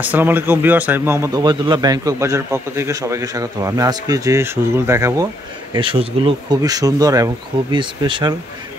আসসালামু আলাইকুম ভিউয়ার্স, আমি মোহাম্মদ ওবায়দুল্লাহ ব্যাংকক বাজারের পক্ষ থেকে সবাইকে স্বাগত। আমি আজকে যে শুজগুলো দেখাবো এই শুজগুলো খুবই সুন্দর এবং খুবই স্পেশাল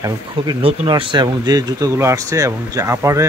এবং খুবই নতুন আসছে, এবং যে জুতোগুলো আসছে এবং যে আপারে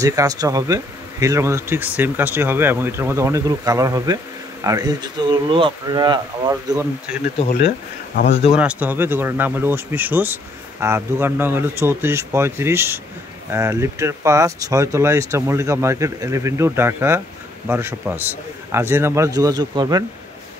যে কাজটা হবে হিলের মধ্যে ঠিক সেম কাজটাই হবে, এবং এটার মধ্যে অনেকগুলো কালার হবে। আর এই জুতোগুলো আপনারা আমার দোকান থেকে নিতে হলে আমাদের দোকানে আসতে হবে। দোকানের নাম হলো অশ্মি শুজ, আর দোকান নাম হলো 3435 লিফটের 5 6 তলা star Mallika market, elephant road, Dhaka 1205। আর যে নাম্বারে যোগাযোগ করবেন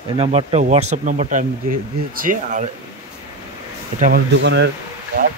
এই নাম্বারটা হোয়াটসঅ্যাপ নাম্বারটা আমি দিয়ে দিচ্ছি। আর এটা আমাদের দোকানের কার্ড।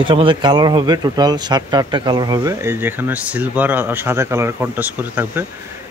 এটার মধ্যে কালার হবে টোটাল 7টা 8টা কালার হবে। এই যেখানে সিলভার আর সাদা কালার কন্ট্রাস্ট করে থাকবে।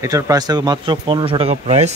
এটার প্রাইস থাকবে মাত্র 1500 টাকা প্রাইস।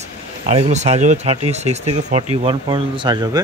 আর এগুলো সাইজ হবে 36 থেকে 41 পর্যন্ত সাইজ হবে।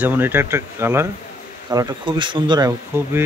যেমন এটা একটা কালারটা খুবই সুন্দর এবং খুবই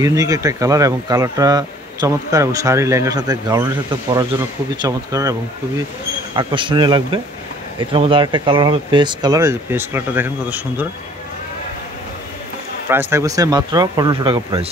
ইউনিক একটা কালার, এবং কালারটা চমৎকার, এবং শাড়ি লেহেঙ্গার সাথে গাউনের সাথে পরার জন্য খুবই চমৎকার এবং খুবই আকর্ষণীয় লাগবে। এটার মধ্যে আরেকটা কালার হবে পেস্ট কালার। এই যে পেস্ট কালারটা দেখেন কত সুন্দর। প্রাইস থাকবে সে মাত্র 1500 টাকা প্রাইস।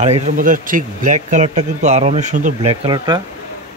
আর এটার মধ্যে ঠিক ব্ল্যাক কালারটা কিন্তু আরও অনেক সুন্দর। ব্ল্যাক কালারটা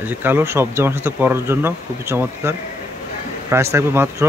এই যে কালো সব জামার সাথে পরার জন্য খুবই চমৎকার। প্রাইস থাকবে মাত্র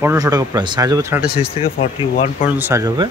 1500 টাকা প্রাইস। সাইজ হবে 36 থেকে 41 পর্যন্ত সাইজ হবে।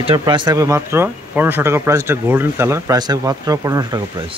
এটার প্রাইস থাকবে মাত্র 1500 টাকা প্রাইস। এটা গোল্ডেন কালার, প্রাইস থাকবে মাত্র 1500 টাকা প্রাইস।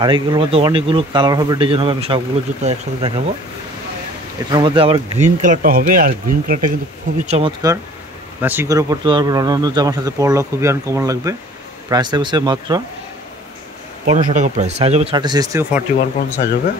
আর এইগুলোর মধ্যে অনেকগুলো কালার হবে, ডিজাইন হবে। আমি সবগুলো জুতো একসাথে দেখাবো। এটার মধ্যে আবার গ্রিন কালারটা হবে, আর গ্রিন কালারটা কিন্তু খুবই চমৎকার, ম্যাচিং করে পড়তে পারবেন। অন্য জামার সাথে পরলেও খুবই আনকমন লাগবে। প্রাইস থাকবে সে মাত্র 1500 টাকা প্রাইস। সাইজ হবে 36 থেকে 41 পর্যন্ত সাইজ হবে।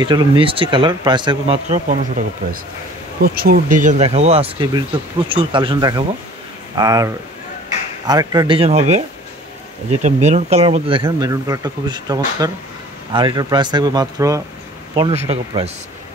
এটা হলো মিষ্টি কালার, প্রাইস থাকবে মাত্র 1500 টাকা প্রাইস। প্রচুর ডিজাইন দেখাবো আজকে ভিডিওতে, প্রচুর কালেকশন দেখাবো। আর আরেকটা ডিজাইন হবে যেটা মেরুন কালারের মধ্যে, দেখেন মেরুন কালারটা খুবই চমৎকার। আর এটার প্রাইস থাকবে মাত্র 1500 টাকা প্রাইস।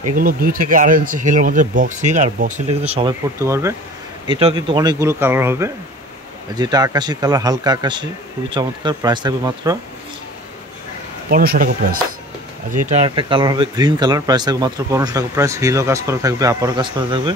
এগুলো 2 থেকে 2.5 ইঞ্চি হিলের মধ্যে বক্স হিল, আর বক্স হিলটা কিন্তু সবাই পড়তে পারবে। এটাও কিন্তু অনেকগুলো কালার হবে, যেটা আকাশি কালার, হালকা আকাশি, খুবই চমৎকার। প্রাইস থাকবে মাত্র 1500 টাকা প্রাইস। আর যেটা একটা কালার হবে গ্রিন কালার, প্রাইস থাকবে মাত্র 1500 টাকা প্রাইস। হিলও কাজ করা থাকবে, আপারও কাজ করা থাকবে।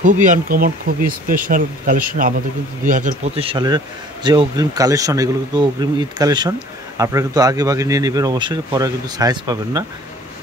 খুবই আনকমন, খুবই স্পেশাল কালেকশন। আমাদের কিন্তু 2025 সালের যে অগ্রিম কালেকশন, এগুলো কিন্তু অগ্রিম ঈদ কালেকশন। আপনারা কিন্তু আগে ভাগে নিয়ে নেবেন অবশ্যই, পরে কিন্তু সাইজ পাবেন না।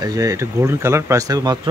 এই যে এটা গোল্ডেন কালার, প্রাইস থাকবে মাত্র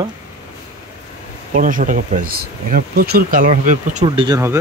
1500 টাকা প্রাইস। এখানে প্রচুর কালার হবে, প্রচুর ডিজাইন হবে।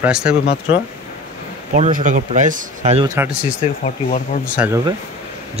প্রাইস থাকবে মাত্র 1500 টাকা প্রাইস। সাইজ হবে 36 থেকে 41 পর্যন্ত সাইজ হবে।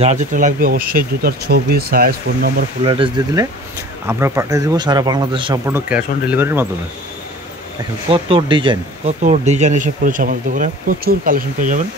যার যেটা লাগবে অবশ্যই জুতার ছবি, size, phone number, full address দিয়ে দিলে আমরা পাঠিয়ে দেবো সারা বাংলাদেশে সম্পূর্ণ ক্যাশ অন ডেলিভারির মাধ্যমে। দেখেন কত ডিজাইন এসে পড়েছে আমাদের দোকানে, প্রচুর কালেকশন পেয়ে যাবেন।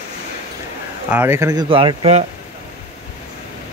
আর এখানে কিন্তু আরেকটা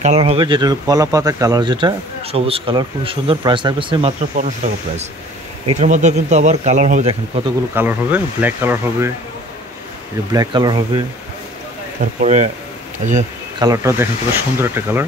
কালার হবে যেটা হলো কলা পাতা কালার, যেটা সবুজ কালার, খুব সুন্দর। প্রাইস থাকবে সে মাত্র 1500 টাকা প্রাইস। এটার মধ্যে কিন্তু আবার কালার হবে, দেখেন কতগুলো কালার হবে। ব্ল্যাক কালার হবে, এই যে ব্ল্যাক কালার হবে। তারপরে এই যে কালারটাও দেখেন কত সুন্দর একটা কালার।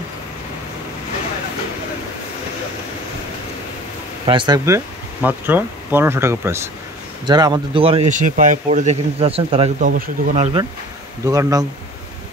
প্রাইস থাকবে মাত্র 1500 টাকা প্রাইস। যারা আমাদের দোকানে এসে পায়ে পরে দেখে নিতে চাচ্ছেন তারা কিন্তু অবশ্যই দোকানে আসবেন। দোকান নাম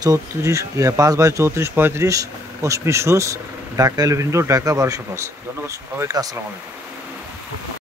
5/3435 Ashmi shoes, Dhaka elephant road, Dhaka 1205। ধন্যবাদ সবাইকে। আসসালামু আলাইকুম।